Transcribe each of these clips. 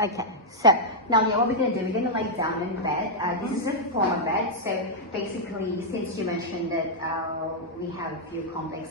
Okay, so now what we're going to do, we're going to lie down in bed. This is a formal bed, so basically, since you mentioned that we have a few complex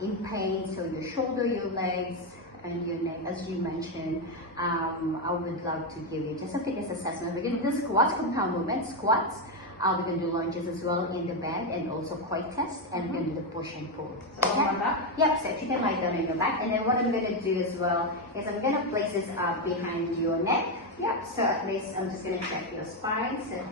in pain, so your shoulder, your legs, and your neck, as you mentioned, I would love to give you just a fitness assessment. We're going to do squats, compound movement, squats. We're going to do lunges as well in the bed, and also quad test, and we're going to do the push and pull. So on my back? Yep, so if you can lie down on your back, and then what I'm going to do as well is I'm going to place this behind your neck. Yep, so at least I'm just going to check your spine, so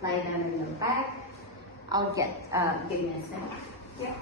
lie down on your back. I'll give me a second. Yep.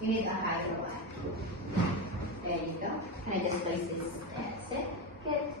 You need a higher one. There you go. Can I just place this? That's it. Good.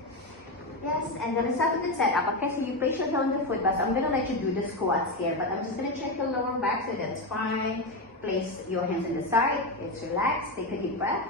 Yes, and then start with the setup. Okay, so you place your heel on the foot, but I'm going to let you do the squats here, but I'm just going to check your lower back, so that's fine. Place your hands on the side. It's relaxed. Take a deep breath.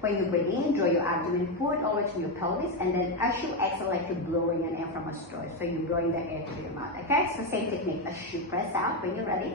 When you breathe in, draw your abdomen forward over to your pelvis, and then as you exhale, like you're blowing an air from a straw. So you're blowing the air to your mouth. Okay, so same technique. As you press out when you're ready,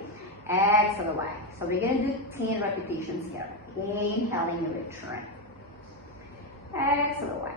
exhale away. So we're going to do 10 repetitions here. Inhaling your return. Exhale away.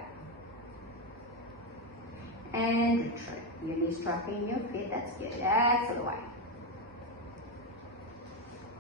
And return. Your knees tracking your feet. That's good. Exhale away.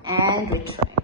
And return.